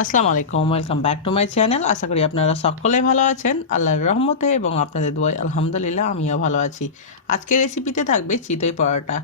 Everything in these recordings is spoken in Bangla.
আসসালামু আলাইকুম, welcome back to my channel. আশা করি আপনারা সকলে ভালো আছেন আল্লাহর রহমতে এবং আপনাদের দোয়ায় আলহামদুলিল্লাহ আমিও ভালো আছি। আজকের রেসিপিতে থাকবে চিতই পরোটা।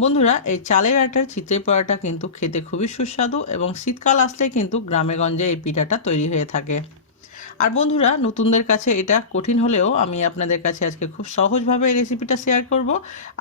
বন্ধুরা, এই চালের আটার চিতই পরোটা কিন্তু খেতে খুবই সুস্বাদু এবং শীতকাল আসলে কিন্তু গ্রামে গঞ্জে এই পিঠাটা তৈরি হয়ে থাকে। আর বন্ধুরা, নতুনদের কাছে এটা কঠিন হলেও আমি আপনাদের কাছে আজকে খুব সহজভাবে এই রেসিপিটা শেয়ার করব।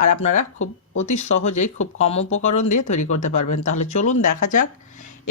আর আপনারা খুব অতি সহজেই খুব কম উপকরণ দিয়ে তৈরি করতে পারবেন। তাহলে চলুন দেখা যাক।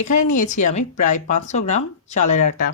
এখানে নিয়েছি আমি প্রায় 500 গ্রাম চালের আটা।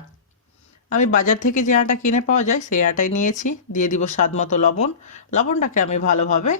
আমি বাজার থেকে যে আটা কিনে পাওয়া যায় সেই আটাই নিয়েছি। দিয়ে দিব স্বাদ মতো লবণ। লবণটাকে আমি ভালোভাবে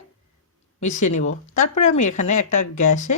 মিশিয়ে নিব। তারপরে আমি এখানে একটা গ্যাসে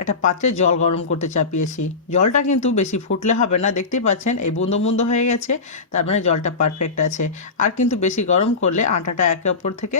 একটা পাত্রে জল গরম করতে চাপিয়েছি। জলটা কিন্তু বেশি ফুটলে হবে না, দেখতেই পাচ্ছেন এই বুন্দো বুন্দো হয়ে গেছে, তার মানে জলটা পারফেক্ট আছে। আর কিন্তু বেশি গরম করলে আটাটা একে অপর থেকে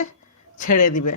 ছেড়ে দিবে।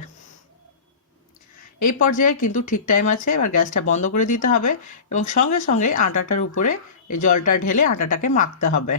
এই পর্যায়ে কিন্তু ঠিক টাইম আছে, এবার গ্যাসটা বন্ধ করে দিতে হবে এবং সঙ্গে সঙ্গে আটাটার উপরে এই জলটা ঢেলে আটাটাকে মাখতে হবে।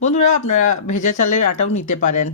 বন্ধুরা, আপনারা ভেজা চালের আটাও নিতে পারেন।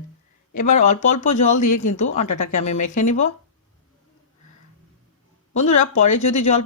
এবার অল্প অল্প জল দিয়ে কিন্তু আটাটাকে আমি মেখে নিব। বন্ধুরা, পরে যদি জল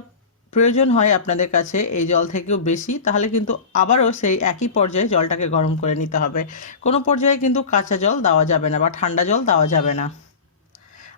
প্রয়োজন হয় আপনাদের কাছে এই জল থেকেও বেশি, তাহলে কিন্তু আবারও সেই একই পর্যায়ে জলটাকে গরম করে নিতে হবে। কোনো পর্যায়ে কিন্তু কাঁচা জল দেওয়া যাবে না বা ঠান্ডা জল দেওয়া যাবে না।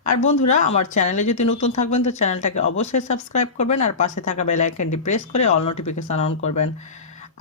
আর বন্ধুরা, আমার চ্যানেলে যদি নতুন থাকবেন তো চ্যানেলটাকে অবশ্যই সাবস্ক্রাইব করবেন আর পাশে থাকা বেল আইকনটি প্রেস করে অল নোটিফিকেশান অন করবেন।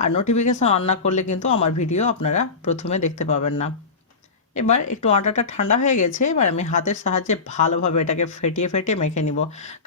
আর নোটিফিকেশান অন না করলে কিন্তু আমার ভিডিও আপনারা প্রথমে দেখতে পাবেন না। এবার একটু আটাটা ঠান্ডা হয়ে গেছে, এবার আমি হাতের সাহায্যে ভালোভাবে এটাকে ফেটিয়ে ফেটিয়ে মেখে নিব।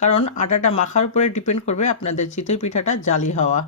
কারণ আটাটা মাখার উপরে ডিপেন্ড করবে আপনাদের চিতই পিঠাটা জালি হওয়া।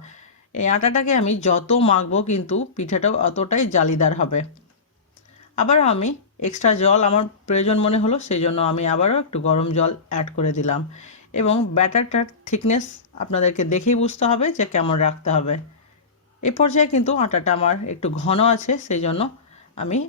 এই আটাটাকে আমি যত মাখবো কিন্তু পিঠাটাও অতটাই জালিদার হবে। আবারও আমি এক্সট্রা জল আমার প্রয়োজন মনে হলো, সেই জন্য আমি আবারও একটু গরম জল অ্যাড করে দিলাম। এবং ব্যাটারটার থিকনেস আপনাদেরকে দেখেই বুঝতে হবে যে কেমন রাখতে হবে। এই পর্যায়ে কিন্তু আটাটা আমার একটু ঘন আছে, সেই জন্য আমি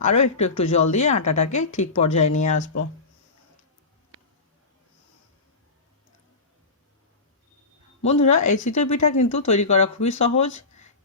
আরও একটু একটু জল দিয়ে আটাটাকে ঠিক পর্যায়ে নিয়ে আসব। বন্ধুরা, এই চিতই পিঠা কিন্তু তৈরি করা খুবই সহজ,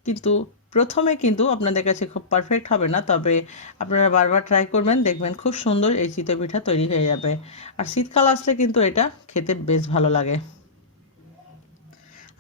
কিন্তু প্রথমে কিন্তু আপনাদের কাছে খুব পারফেক্ট হবে না, তবে আপনারা বারবার ট্রাই করবেন, দেখবেন খুব সুন্দর এই চিতই পিঠা তৈরি হয়ে যাবে। আর শীতকাল আসলে কিন্তু এটা খেতে বেশ ভালো লাগে।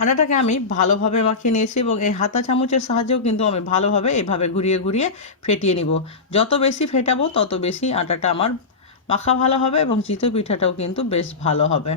আটাটাকে আমি ভালোভাবে মাখিয়ে নিয়েছি এবং এই হাতা চামচের সাহায্যেও কিন্তু আমি ভালোভাবে এভাবে ঘুরিয়ে ঘুরিয়ে ফেটিয়ে নিব। যত বেশি ফেটাবো তত বেশি আটাটা আমার মাখা ভালো হবে এবং চিতই পিঠাটাও কিন্তু বেশ ভালো হবে।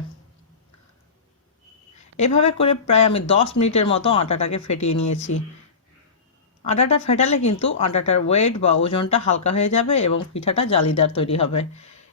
এভাবে করে প্রায় আমি 10 মিনিটের মতো আটাটাকে ফেটিয়ে নিয়েছি। আটাটা ফেটালে কিন্তু আটাটার ওয়েট বা ওজনটা হালকা হয়ে যাবে এবং পিঠাটা জালিদার তৈরি হবে।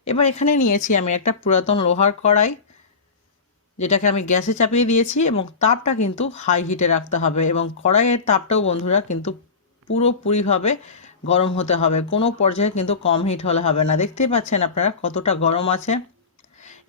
এবার এখানে নিয়েছি আমি একটা পুরাতন লোহার কড়াই, যেটাকে আমি গ্যাসে চাপিয়ে দিয়েছি এবং তাপটা কিন্তু হাই হিটে রাখতে হবে এবং কড়াইয়ের তাপটাও বন্ধুরা কিন্তু পুরোপুরিভাবে গরম হতে হবে। কোনো পর্যায়ে কিন্তু কম হিট হলে হবে না। দেখতেই পাচ্ছেন আপনারা কতটা গরম আছে।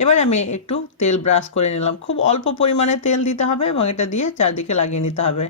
এবারে আমি একটু তেল ব্রাশ করে নিলাম। খুব অল্প পরিমাণে তেল দিতে হবে এবং এটা দিয়ে চারদিকে লাগিয়ে নিতে হবে।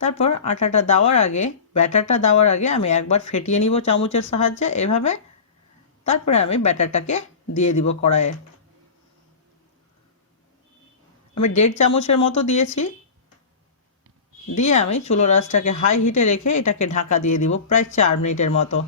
তারপর আটাটা দেওয়ার আগে, ব্যাটারটা দেওয়ার আগে আমি একবার ফেটিয়ে নিব চামচের সাহায্যে এভাবে। তারপরে আমি ব্যাটারটাকে দিয়ে দিব কড়াইয়ে। আমি 1.5 চামচের মতো দিয়েছি। দিয়ে আমি চুলোর আঁচটাকে হাই হিটে রেখে এটাকে ঢাকা দিয়ে দিব প্রায় 4 মিনিটের মতো।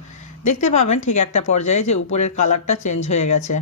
দেখতে পাবেন ঠিক একটা পর্যায়ে যে উপরের কালারটা চেঞ্জ হয়ে গেছে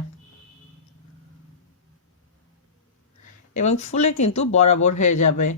এবং ফুলে কিন্তু বরাবর হয়ে যাবে।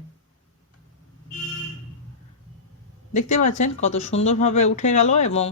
দেখতে পাচ্ছেন কত সুন্দরভাবে উঠে গেল এবং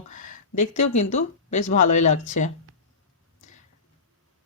দেখতেও কিন্তু বেশ ভালোই লাগছে।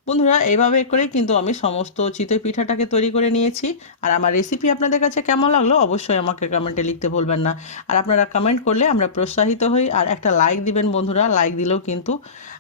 বন্ধুরা, এইভাবে করে কিন্তু আমি সমস্ত চিতই পিঠাটাকে তৈরি করে নিয়েছি। আর আমার রেসিপি আপনাদের কাছে কেমন লাগলো অবশ্যই আমাকে কমেন্টে লিখতে ভুলবেন না। আর আপনারা কমেন্ট করলে আমরা প্রোৎসাহিত হই। আর একটা লাইক দিবেন বন্ধুরা, লাইক দিলেও কিন্তু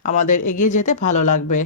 আমাদের এগিয়ে যেতে ভালো লাগবে।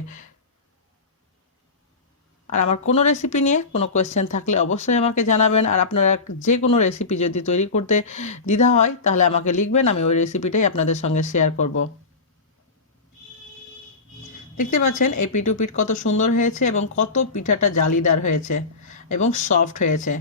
আর আমার কোনো রেসিপি নিয়ে কোনো কোয়েশ্চেন থাকলে অবশ্যই আমাকে জানাবেন। আর আপনারা যে কোনো রেসিপি যদি তৈরি করতে দ্বিধা হয় তাহলে আমাকে লিখবেন, আমি ওই রেসিপিটাই আপনাদের সঙ্গে শেয়ার করব। দেখতে পাচ্ছেন এই পিঠ পিঠ কত সুন্দর হয়েছে এবং কত পিঠাটা জালিদার হয়েছে এবং সফট হয়েছে।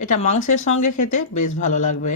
এটা মাংসের সঙ্গে খেতে বেশ ভালো লাগবে।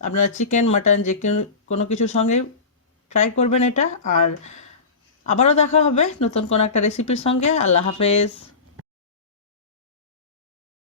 আপনারা চিকেন মাটন যে কোনো কিছুর সঙ্গে ট্রাই করবেন এটা। আর আবারও দেখা হবে নতুন কোনো একটা রেসিপির সঙ্গে। আল্লাহ হাফেজ।